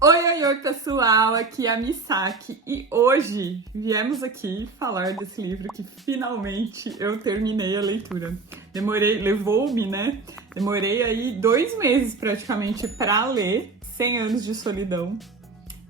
Oi, pessoal, aqui é a Misaki e hoje viemos aqui falar desse livro que finalmente eu terminei a leitura. Demorei aí 2 meses praticamente pra ler 100 Anos de Solidão.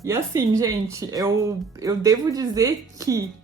E assim, gente, eu devo dizer que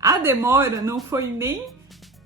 a demora não foi nem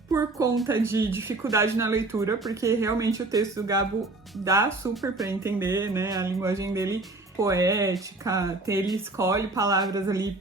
por conta de dificuldade na leitura, porque realmente o texto do Gabo dá super pra entender, né? A linguagem dele poética, ele escolhe palavras ali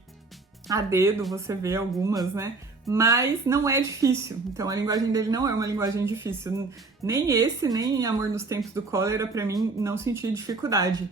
a dedo, você vê algumas, né? Mas não é difícil. Então a linguagem dele não é uma linguagem difícil. Nem esse, nem Amor nos Tempos do Cólera, pra mim, não senti dificuldade.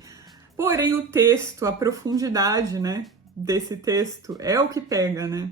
Porém, o texto, a profundidade, né, desse texto é o que pega, né?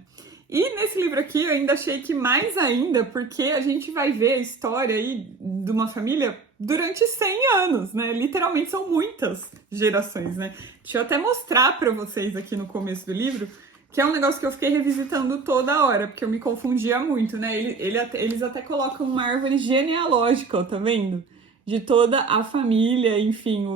E nesse livro aqui eu ainda achei que mais ainda, porque a gente vai ver a história aí de uma família durante 100 anos, né? Literalmente são muitas gerações, né? Deixa eu até mostrar pra vocês aqui no começo do livro, que é um negócio que eu fiquei revisitando toda hora, porque eu me confundia muito, né? Eles até colocam uma árvore genealógica, ó, tá vendo? De toda a família, enfim,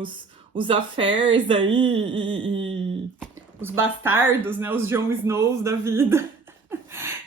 os affairs aí e os bastardos, né? Os Jon Snows da vida.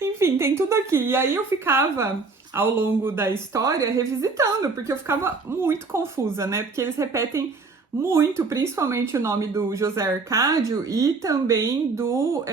Enfim, tem tudo aqui. E aí eu ficava, ao longo da história, revisitando, porque eu ficava muito confusa, né? Porque eles repetem muito, principalmente o nome do José Arcádio e também do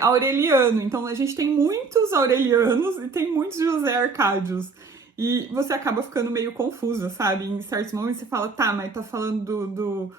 Aureliano. Então a gente tem muitos Aurelianos e tem muitos José Arcádios. E você acaba ficando meio confusa, sabe? Em certos momentos você fala, tá, mas tá falando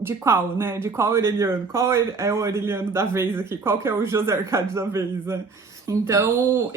de qual, né? De qual Aureliano? Qual é o Aureliano da vez aqui? Qual que é o José Arcádio da vez, né? Então,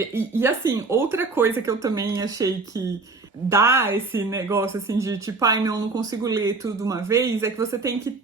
assim, outra coisa que eu também achei que dá esse negócio assim de tipo, ai, não consigo ler tudo de uma vez, é que você tem que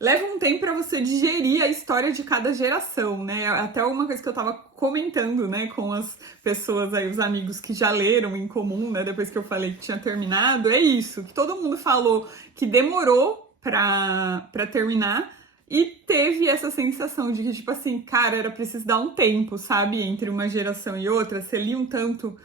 leva um tempo para você digerir a história de cada geração, né? Até uma coisa que eu tava comentando, né, com as pessoas aí, os amigos que já leram em comum, né, depois que eu falei que tinha terminado, é isso, que todo mundo falou que demorou pra terminar e teve essa sensação de que, tipo assim, cara, era preciso dar um tempo, sabe, entre uma geração e outra, você lia um tanto,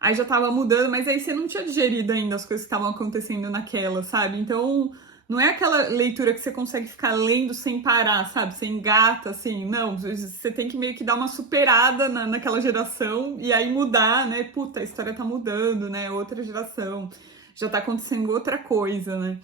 aí já tava mudando, mas aí você não tinha digerido ainda as coisas que estavam acontecendo naquela, sabe? Então, não é aquela leitura que você consegue ficar lendo sem parar, sabe? Você engata, assim, não. Você tem que meio que dar uma superada naquela geração e aí mudar, né? Puta, a história tá mudando, né? Outra geração, já tá acontecendo outra coisa, né?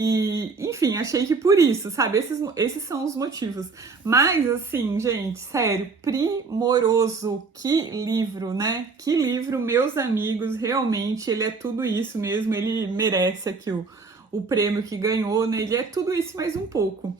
E, enfim, achei que por isso, sabe? Esses são os motivos. Mas, assim, gente, sério, primoroso. Que livro, né? Que livro, meus amigos. Realmente, ele é tudo isso mesmo. Ele merece aqui o prêmio que ganhou, né? Ele é tudo isso mais um pouco.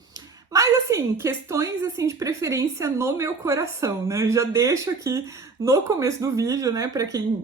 Mas, assim, questões, assim, de preferência no meu coração, né? Eu já deixo aqui no começo do vídeo, né? Pra quem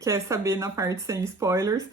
quer saber na parte sem spoilers.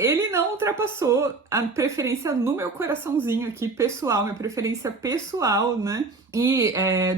Ele não ultrapassou a preferência no meu coraçãozinho aqui, pessoal, minha preferência pessoal, né? E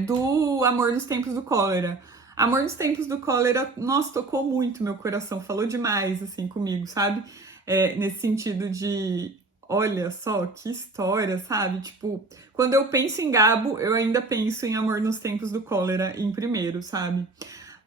do Amor nos Tempos do Cólera. Amor nos Tempos do Cólera, nossa, tocou muito meu coração, falou demais, assim, comigo, sabe? Nesse sentido de, olha só, que história, sabe? Tipo, quando eu penso em Gabo, eu ainda penso em Amor nos Tempos do Cólera em primeiro, sabe?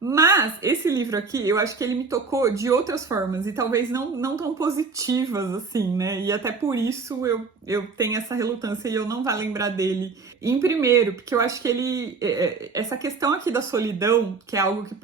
Mas esse livro aqui, eu acho que ele me tocou de outras formas e talvez não tão positivas assim, né? E até por isso eu tenho essa relutância e eu não vou lembrar dele em primeiro, porque eu acho que ele. Essa questão aqui da solidão, que é algo que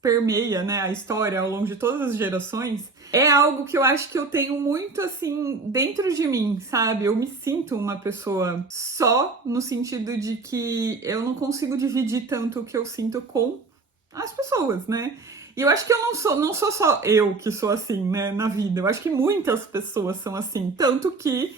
permeia, né, a história ao longo de todas as gerações, é algo que eu acho que eu tenho muito assim dentro de mim, sabe? Eu me sinto uma pessoa só no sentido de que eu não consigo dividir tanto o que eu sinto com as pessoas, né? E eu acho que eu não sou só eu que sou assim, né, na vida. Eu acho que muitas pessoas são assim, tanto que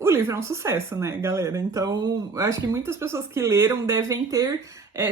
o livro é um sucesso, né, galera? Então, eu acho que muitas pessoas que leram devem ter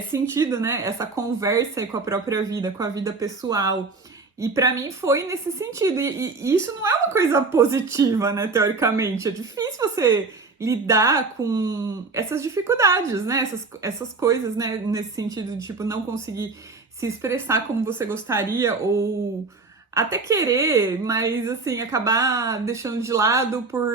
sentido, né, essa conversa aí com a própria vida, com a vida pessoal. E pra mim foi nesse sentido. E isso não é uma coisa positiva, né, teoricamente. É difícil você lidar com essas dificuldades, né, essas coisas, né, nesse sentido de, tipo, não conseguir se expressar como você gostaria ou até querer, mas assim, acabar deixando de lado por,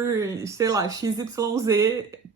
sei lá, XYZ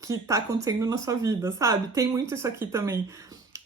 que tá acontecendo na sua vida, sabe? Tem muito isso aqui também.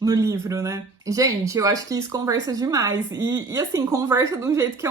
no livro, né? Gente, eu acho que isso conversa demais. E assim, conversa de um jeito que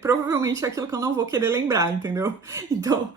provavelmente é aquilo que eu não vou querer lembrar, entendeu? Então,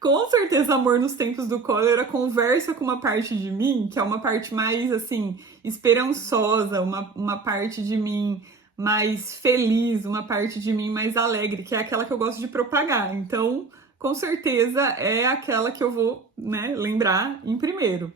com certeza, Amor nos Tempos do Cólera conversa com uma parte de mim, que é uma parte mais, assim, esperançosa, uma parte de mim mais feliz, uma parte de mim mais alegre, que é aquela que eu gosto de propagar. Então, com certeza, é aquela que eu vou, né, lembrar em primeiro.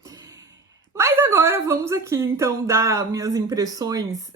Mas agora vamos aqui, então, dar minhas impressões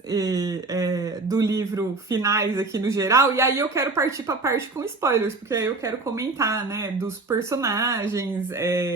do livro finais aqui no geral, e aí eu quero partir para a parte com spoilers, porque aí eu quero comentar, né, dos personagens,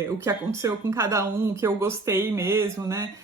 o que aconteceu com cada um, o que eu gostei mesmo, né,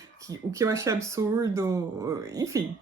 o que eu achei absurdo, enfim.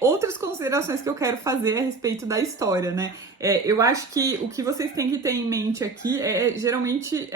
Outras considerações que eu quero fazer a respeito da história, né, eu acho que o que vocês têm que ter em mente aqui geralmente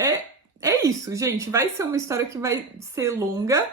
é isso, gente. Vai ser uma história que vai ser longa,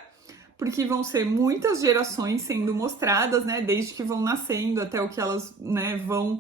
porque vão ser muitas gerações sendo mostradas, né? Desde que vão nascendo até o que elas, né, vão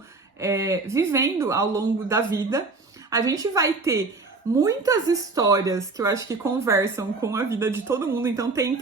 vivendo ao longo da vida. A gente vai ter muitas histórias que eu acho que conversam com a vida de todo mundo. Então tem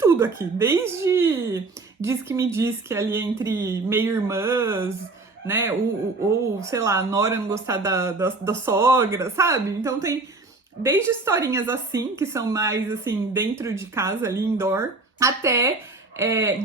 tudo aqui. Desde Diz que me diz que ali entre meio-irmãs, né? Ou, sei lá, a nora não gostar da sogra, sabe? Então tem desde historinhas assim, que são mais assim, dentro de casa, ali, indoor, até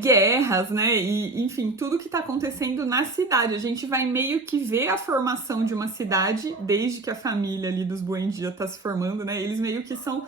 guerras, né? E, enfim, tudo que tá acontecendo na cidade. A gente vai meio que ver a formação de uma cidade, desde que a família ali dos Buendia tá se formando, né? Eles meio que são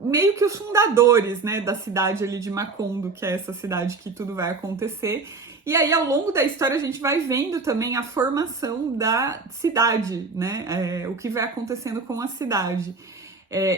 meio que os fundadores, né, da cidade ali de Macondo, que é essa cidade que tudo vai acontecer. E aí, ao longo da história, a gente vai vendo também a formação da cidade, né? O que vai acontecendo com a cidade.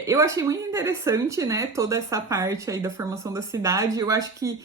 Eu achei muito interessante, né? Toda essa parte aí da formação da cidade. Eu acho que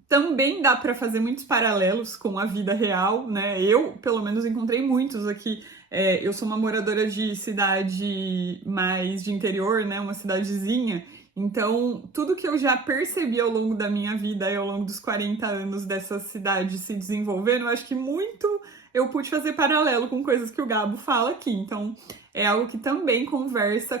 também dá para fazer muitos paralelos com a vida real, né? Eu, pelo menos, encontrei muitos aqui. Eu sou uma moradora de cidade mais de interior, né? Uma cidadezinha. Então, tudo que eu já percebi ao longo da minha vida e ao longo dos 40 anos dessa cidade se desenvolvendo, eu acho que muito eu pude fazer paralelo com coisas que o Gabo fala aqui. Então, é algo que também conversa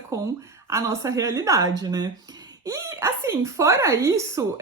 com a nossa realidade, né? E, assim, fora isso,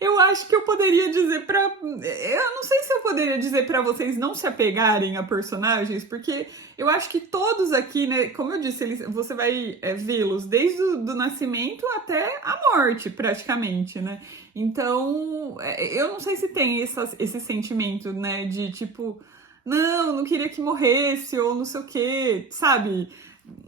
eu acho que eu poderia dizer pra... Eu não sei se eu poderia dizer pra vocês não se apegarem a personagens, porque eu acho que todos aqui, né, como eu disse, você vai vê-los desde o nascimento até a morte, praticamente, né? Então, eu não sei se tem esse sentimento, né, de tipo, não queria que morresse, ou não sei o quê, sabe?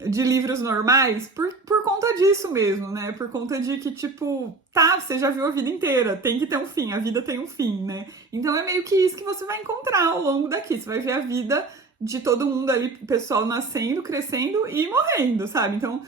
De livros normais, por conta disso mesmo, né? Por conta de que, tipo, você já viu a vida inteira, tem que ter um fim, a vida tem um fim, né? Então é meio que isso que você vai encontrar ao longo daqui. Você vai ver a vida de todo mundo ali, o pessoal nascendo, crescendo e morrendo, sabe? Então,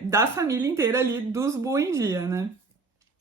da família inteira ali dos Buendia, né?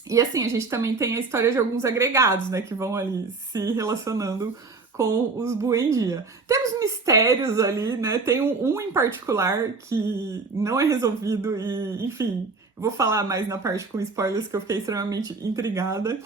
E assim, a gente também tem a história de alguns agregados, né? Que vão ali se relacionando com os Buendia. Temos mistérios ali, né? Tem um em particular que não é resolvido e, enfim, vou falar mais na parte com spoilers que eu fiquei extremamente intrigada.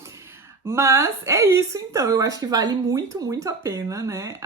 Mas é isso, então. Eu acho que vale muito, muito a pena, né?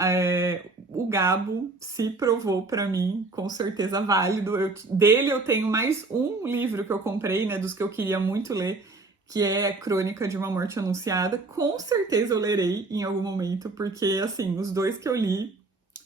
O Gabo se provou pra mim, com certeza válido. Dele eu tenho mais um livro que eu comprei, né? Dos que eu queria muito ler, que é Crônica de uma Morte Anunciada. Com certeza eu lerei em algum momento, porque, assim, os dois que eu li,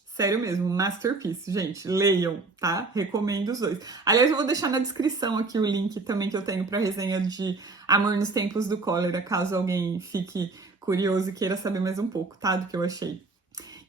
sério mesmo, masterpiece. Gente, leiam, tá? Recomendo os dois. Aliás, eu vou deixar na descrição aqui o link também que eu tenho pra resenha de Amor nos Tempos do Cólera, caso alguém fique curioso e queira saber mais um pouco, tá? Do que eu achei.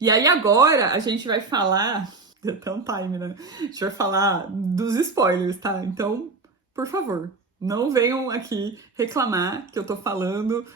E aí agora a gente vai falar... Deu até um time, né? A gente vai falar dos spoilers, tá? Então, por favor, não venham aqui reclamar que eu tô falando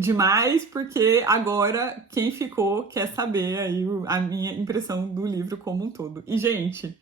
demais, porque agora quem ficou quer saber aí a minha impressão do livro como um todo. E, gente,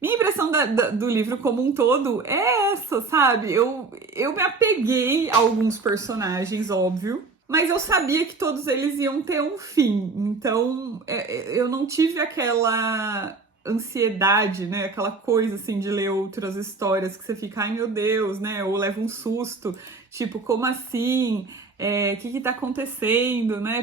minha impressão do livro como um todo é essa, sabe? Eu me apeguei a alguns personagens, óbvio, mas eu sabia que todos eles iam ter um fim. Então, eu não tive aquela ansiedade, né? Aquela coisa, assim, de ler outras histórias que você fica, ai meu Deus, né? Ou leva um susto, tipo, como assim? O que tá acontecendo, né?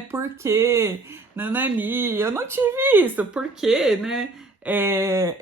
Por quê? Nanani, eu não tive isso, por quê, né?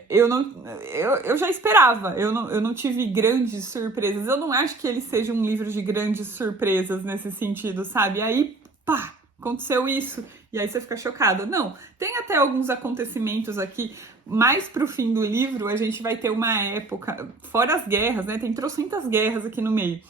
eu já esperava, eu não tive grandes surpresas. Eu não acho que ele seja um livro de grandes surpresas nesse sentido, sabe? Aí, pá, aconteceu isso, e aí você fica chocada. Não, tem até alguns acontecimentos aqui, mais pro fim do livro a gente vai ter uma época, fora as guerras, né? Tem trocentas guerras aqui no meio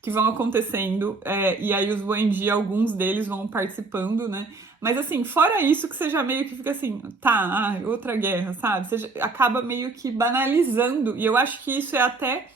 que vão acontecendo, e aí os Buendia, alguns deles vão participando, né? Mas assim, fora isso que você já meio que fica assim, tá, outra guerra, sabe? Você acaba meio que banalizando, e eu acho que isso é até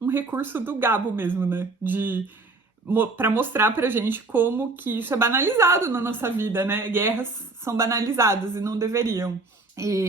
um recurso do Gabo mesmo, né? Pra mostrar pra gente como que isso é banalizado na nossa vida, né? Guerras são banalizadas e não deveriam.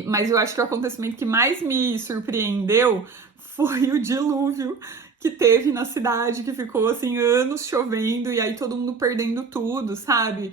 Mas eu acho que o acontecimento que mais me surpreendeu foi o dilúvio que teve na cidade, que ficou assim anos chovendo e aí todo mundo perdendo tudo, sabe?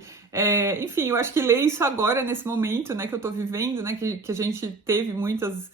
Enfim, eu acho que ler isso agora, nesse momento, né, que eu tô vivendo, né, que a gente teve muitas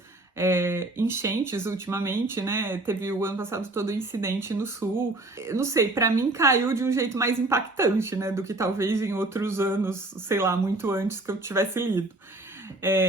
enchentes ultimamente, né? Teve o ano passado todo o incidente no sul. Eu não sei, pra mim caiu de um jeito mais impactante, né, do que talvez em outros anos, sei lá, muito antes que eu tivesse lido.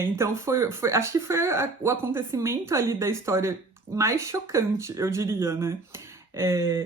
Então acho que foi o acontecimento ali da história mais chocante, eu diria, né?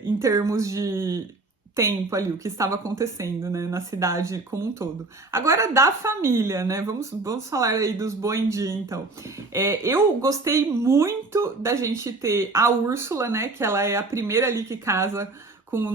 Em termos de tempo ali, o que estava acontecendo, né, na cidade como um todo. Agora, da família, né? Vamos falar aí dos Buendia, então. Eu gostei muito da gente ter a Úrsula, né? Que ela é a primeira ali que casa com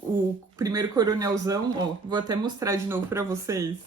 o primeiro coronelzão. Ó, vou até mostrar de novo para vocês.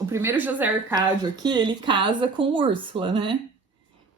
O primeiro José Arcádio aqui, ele casa com Úrsula, né?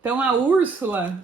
Então a Úrsula...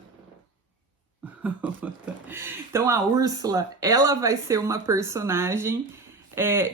Então a Úrsula, ela vai ser uma personagem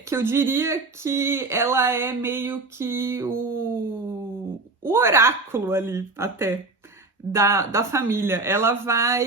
que eu diria que ela é meio que o oráculo ali, até, da família. Ela vai...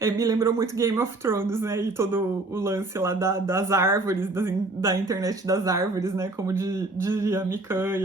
me lembrou muito Game of Thrones, né? E todo o lance lá das árvores, da internet das árvores, né? Como diria a Mikan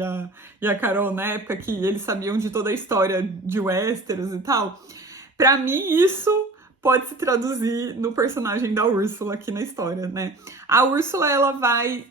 e a Carol na época, que eles sabiam de toda a história de Westeros e tal. Pra mim, isso pode se traduzir no personagem da Úrsula aqui na história, né? A Úrsula, ela vai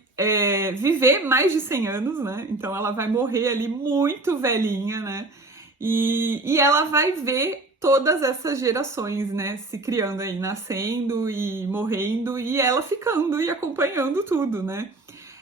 viver mais de 100 anos, né? Então ela vai morrer ali muito velhinha, né? E ela vai ver todas essas gerações, né, se criando aí, nascendo e morrendo, e ela ficando e acompanhando tudo, né?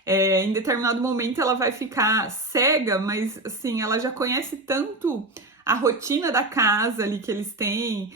Em determinado momento ela vai ficar cega, mas assim, ela já conhece tanto a rotina da casa ali que eles têm,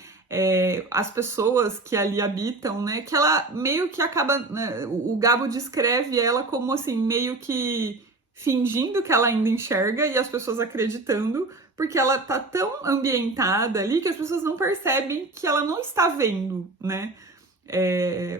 as pessoas que ali habitam, né, que ela meio que acaba, né, o Gabo descreve ela como assim, meio que fingindo que ela ainda enxerga e as pessoas acreditando, porque ela tá tão ambientada ali que as pessoas não percebem que ela não está vendo, né,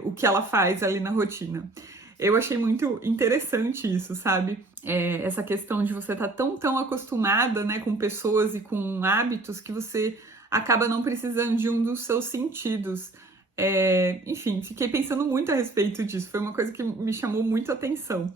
o que ela faz ali na rotina. Eu achei muito interessante isso, sabe? Essa questão de você estar tão acostumada, né, com pessoas e com hábitos que você acaba não precisando de um dos seus sentidos. Enfim, fiquei pensando muito a respeito disso. Foi uma coisa que me chamou muito a atenção.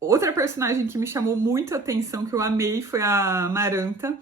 Outra personagem que me chamou muito a atenção, que eu amei, foi a Maranta.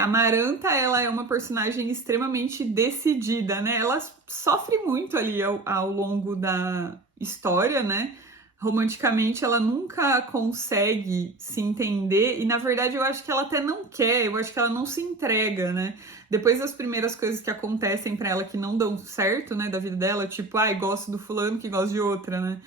A Maranta, ela é uma personagem extremamente decidida, né? Ela sofre muito ali ao longo da história, né? Romanticamente, ela nunca consegue se entender e, na verdade, eu acho que ela até não quer, eu acho que ela não se entrega, né? Depois das primeiras coisas que acontecem pra ela que não dão certo, né, da vida dela, tipo, gosto do fulano que gosta de outra, né?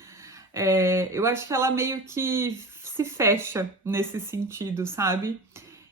Eu acho que ela meio que se fecha nesse sentido, sabe?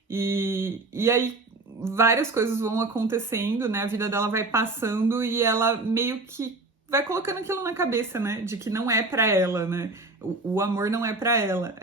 E aí várias coisas vão acontecendo, né? A vida dela vai passando e ela meio que vai colocando aquilo na cabeça, né? De que não é pra ela, né? O amor não é pra ela.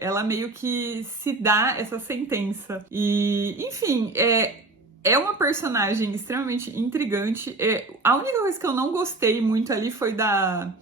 Ela meio que se dá essa sentença. E, enfim, é uma personagem extremamente intrigante. A única coisa que eu não gostei muito ali foi da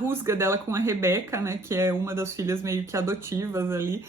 rusga dela com a Rebeca, né? Que é uma das filhas meio que adotivas ali.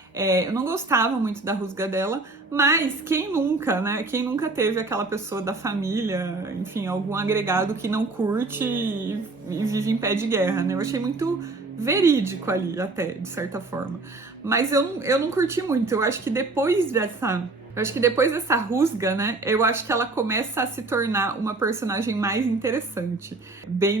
Eu não gostava muito da rusga dela, mas quem nunca, né? Quem nunca teve aquela pessoa da família, enfim, algum agregado que não curte e vive em pé de guerra, né? Eu achei muito verídico ali, até, de certa forma. Mas eu não curti muito. Eu acho que depois dessa rusga, né, eu acho que ela começa a se tornar uma personagem mais interessante. Bem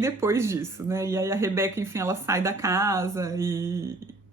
depois disso, né? E aí a Rebeca, enfim, ela sai da casa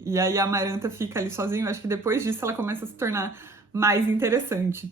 E aí a Amaranta fica ali sozinha. Eu acho que depois disso ela começa a se tornar mais interessante.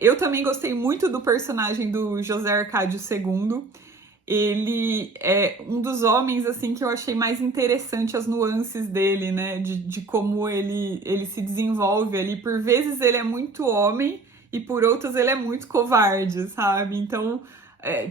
Eu também gostei muito do personagem do José Arcádio II. Ele é um dos homens, assim, que eu achei mais interessante as nuances dele, né? De como ele se desenvolve ali. Por vezes ele é muito homem e por outras ele é muito covarde, sabe? Então,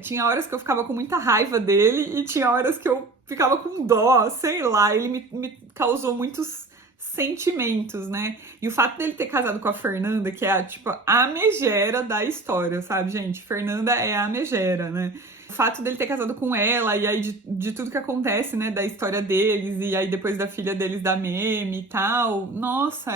tinha horas que eu ficava com muita raiva dele e tinha horas que eu ficava com dó, sei lá. Ele me causou muitos sentimentos, né? E o fato dele ter casado com a Fernanda, que é tipo, a megera da história, sabe, gente? Fernanda é a megera, né? O fato dele ter casado com ela, e aí de tudo que acontece, né, da história deles, e aí depois da filha deles da Meme e tal, nossa,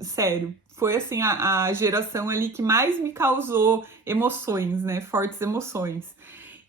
sério, foi assim a geração ali que mais me causou emoções, né, fortes emoções.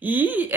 E,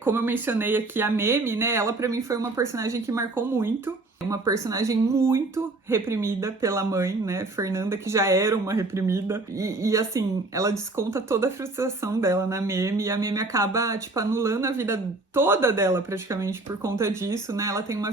como eu mencionei aqui, a Meme, né, ela pra mim foi uma personagem que marcou muito. Uma personagem muito reprimida pela mãe, né? Fernanda, que já era uma reprimida. E assim, ela desconta toda a frustração dela na Meme. E a Meme acaba, tipo, anulando a vida toda dela, praticamente, por conta disso, né? Ela tem uma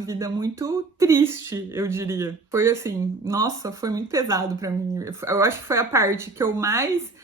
vida muito triste, eu diria. Foi assim, nossa, foi muito pesado pra mim. Eu acho que foi a parte que eu mais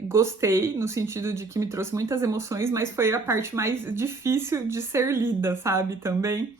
gostei, no sentido de que me trouxe muitas emoções, mas foi a parte mais difícil de ser lida, sabe? Também.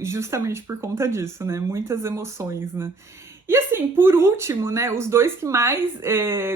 Justamente por conta disso, né? Muitas emoções, né? E assim, por último, né? Os dois que mais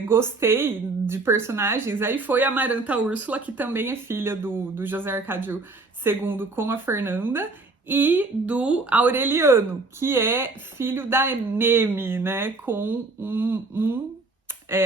gostei de personagens, aí foi a Amaranta Úrsula, que também é filha do José Arcádio II com a Fernanda, e do Aureliano, que é filho da Meme, né? Com um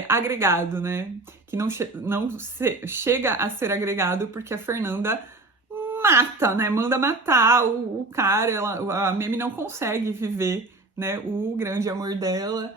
agregado, né? Que não chega a ser agregado porque a Fernanda mata, né? Manda matar o cara. A Meme não consegue viver, né? O grande amor dela.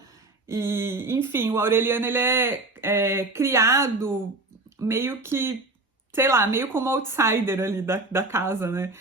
E, enfim, o Aureliano, ele é criado meio que, sei lá, meio como outsider ali da casa, né?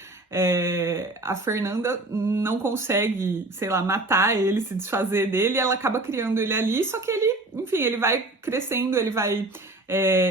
A Fernanda não consegue, sei lá, matar ele, se desfazer dele, e ela acaba criando ele ali, só que ele, enfim, ele vai crescendo, ele vai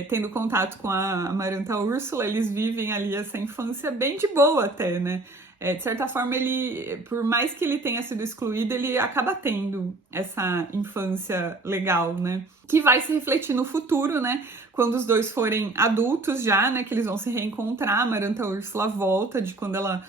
tendo contato com a Amaranta Úrsula, eles vivem ali essa infância bem de boa até, né? De certa forma, ele, por mais que ele tenha sido excluído, ele acaba tendo essa infância legal, né? Que vai se refletir no futuro, né? Quando os dois forem adultos já, né? Que eles vão se reencontrar. A Amaranta Úrsula volta de quando ela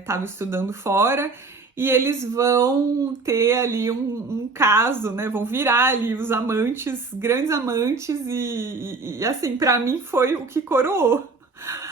estava estudando fora. E eles vão ter ali um caso, né? Vão virar ali os amantes, grandes amantes. E assim, pra mim foi o que coroou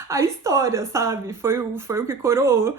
a história, sabe? Foi o que coroou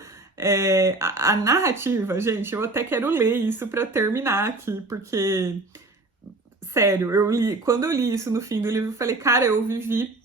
a narrativa, gente. Eu até quero ler isso pra terminar aqui, porque, sério, quando eu li isso no fim do livro, eu falei, cara, eu vivi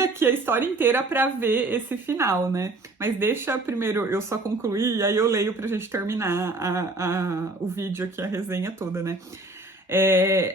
aqui a história inteira pra ver esse final, né? Mas deixa primeiro eu só concluir, e aí eu leio pra gente terminar o vídeo aqui, a resenha toda, né?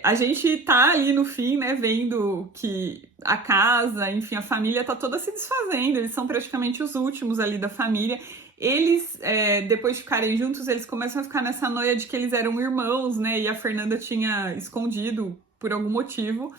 A gente tá ali no fim, né, vendo que a casa, enfim, a família tá toda se desfazendo, eles são praticamente os últimos ali da família. Eles, depois de ficarem juntos, eles começam a ficar nessa noia de que eles eram irmãos, né, e a Fernanda tinha escondido por algum motivo,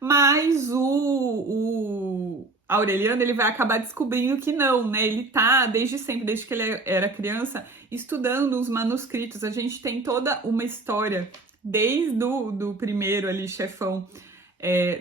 mas o Aureliano, ele vai acabar descobrindo que não, né, ele tá desde sempre, desde que ele era criança, estudando os manuscritos. A gente tem toda uma história desde do primeiro ali, chefão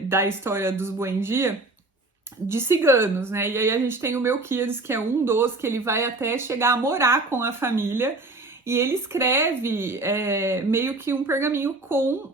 da história dos Buendia, de ciganos, né? E aí a gente tem o Melquíades, que é um dos que ele vai até chegar a morar com a família, e ele escreve meio que um pergaminho com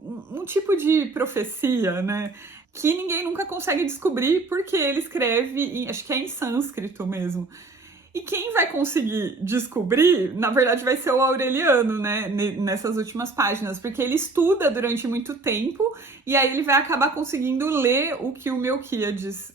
um tipo de profecia, né? Que ninguém nunca consegue descobrir, porque ele escreve, acho que é em sânscrito mesmo. E quem vai conseguir descobrir, na verdade, vai ser o Aureliano, né? Nessas últimas páginas, porque ele estuda durante muito tempo e aí ele vai acabar conseguindo ler o que o Melquíades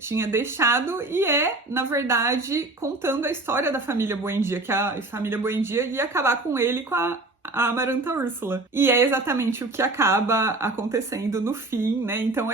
tinha deixado e na verdade, contando a história da família Buendia, que a família Buendia ia acabar com ele e com a Amaranta Úrsula. E é exatamente o que acaba acontecendo no fim, né? Então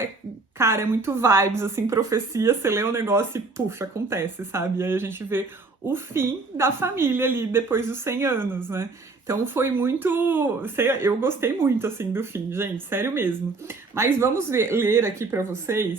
cara, é muito vibes, assim, profecia, você lê o negócio e, puxa, acontece, sabe? E aí a gente vê o fim da família ali, depois dos 100 anos, né? Então foi muito... Eu gostei muito, assim, do fim, gente, sério mesmo. Mas vamos ler aqui pra vocês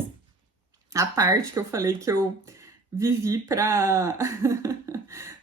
a parte que eu falei que eu vivi pra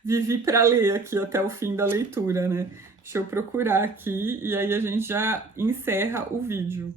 vivi pra ler aqui até o fim da leitura, né? Deixa eu procurar aqui e aí a gente já encerra o vídeo.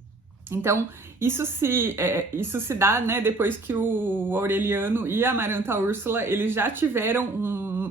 Então, isso se dá, né, depois que o Aureliano e a Amaranta Úrsula, eles já tiveram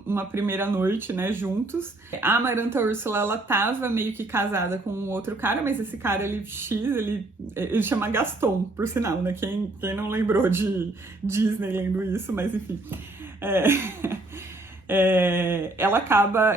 uma primeira noite, né, juntos. A Amaranta Úrsula, ela tava meio que casada com um outro cara, mas esse cara, ele chama Gaston, por sinal, né, quem não lembrou de Disney lendo isso, mas enfim.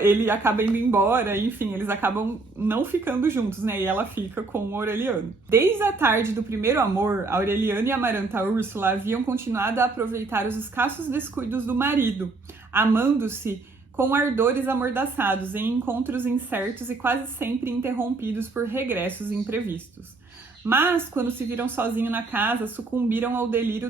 Ele acaba indo embora, enfim, eles acabam não ficando juntos, né? E ela fica com o Aureliano. Desde a tarde do primeiro amor, Aureliano e Amaranta Úrsula haviam continuado a aproveitar os escassos descuidos do marido, amando-se com ardores amordaçados em encontros incertos e quase sempre interrompidos por regressos imprevistos. Mas, quando se viram sozinhos na casa, sucumbiram ao delírio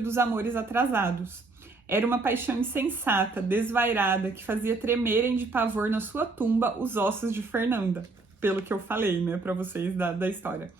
dos amores atrasados. Era uma paixão insensata, desvairada, que fazia tremerem de pavor na sua tumba os ossos de Fernanda, pelo que eu falei, né, pra vocês da história.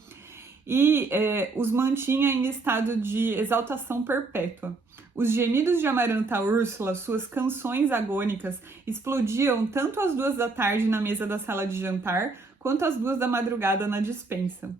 E os mantinha em estado de exaltação perpétua. Os gemidos de Amaranta Úrsula, suas canções agônicas, explodiam tanto às 2 da tarde na mesa da sala de jantar, quanto às 2 da madrugada na despensa.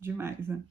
Demais, né?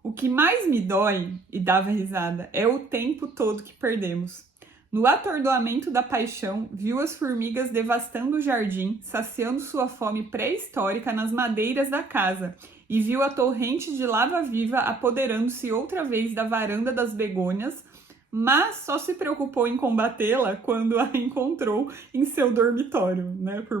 O que mais me dói, e dava risada, é o tempo todo que perdemos. No atordoamento da paixão, viu as formigas devastando o jardim, saciando sua fome pré-histórica nas madeiras da casa, e viu a torrente de lava viva apoderando-se outra vez da varanda das begônias, mas só se preocupou em combatê-la quando a encontrou em seu dormitório, né? Por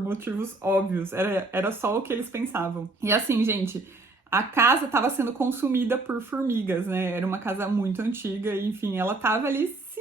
motivos óbvios, era só o que eles pensavam. E assim, gente, a casa estava sendo consumida por formigas, né? Era uma casa muito antiga, e, enfim, ela estava ali se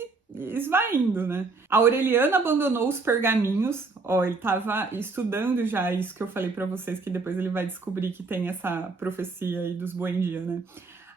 esvaindo, né? A Aureliana abandonou os pergaminhos, ele estava estudando já isso que eu falei para vocês, que depois ele vai descobrir que tem essa profecia aí dos Buendia, né?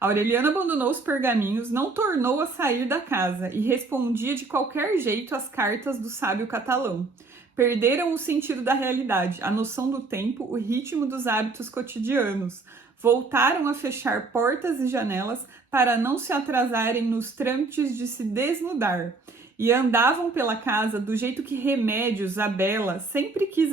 A Aureliana abandonou os pergaminhos, não tornou a sair da casa e respondia de qualquer jeito às cartas do sábio catalão. Perderam o sentido da realidade, a noção do tempo, o ritmo dos hábitos cotidianos. Voltaram a fechar portas e janelas para não se atrasarem nos trâmites de se desnudar. E andavam pela casa do jeito que Remédios, a Bela, sempre quis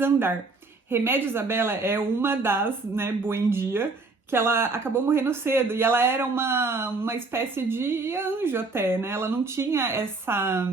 andar. Remédios, a Bela, é uma das, né, Buendia, que ela acabou morrendo cedo. E ela era uma espécie de anjo até, né? Ela não tinha essa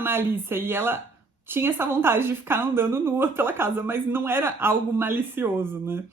malícia e ela tinha essa vontade de ficar andando nua pela casa, mas não era algo malicioso, né?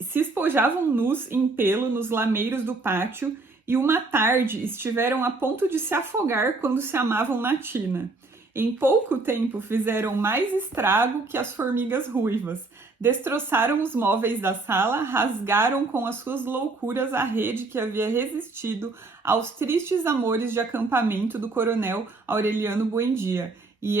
Se espojavam nus em pelo nos lameiros do pátio e uma tarde estiveram a ponto de se afogar quando se amavam na tina. Em pouco tempo fizeram mais estrago que as formigas ruivas. Destroçaram os móveis da sala, rasgaram com as suas loucuras a rede que havia resistido aos tristes amores de acampamento do coronel Aureliano Buendia e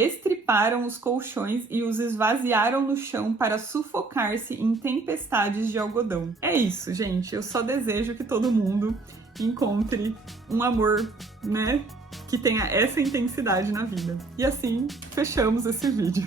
estriparam os colchões e os esvaziaram no chão para sufocar-se em tempestades de algodão. É isso, gente. Eu só desejo que todo mundo encontre um amor, né, que tenha essa intensidade na vida. E assim, fechamos esse vídeo.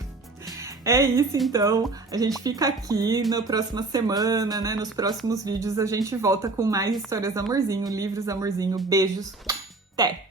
É isso, então. A gente fica aqui na próxima semana, né? Nos próximos vídeos a gente volta com mais histórias amorzinho, livros amorzinho. Beijos. Até!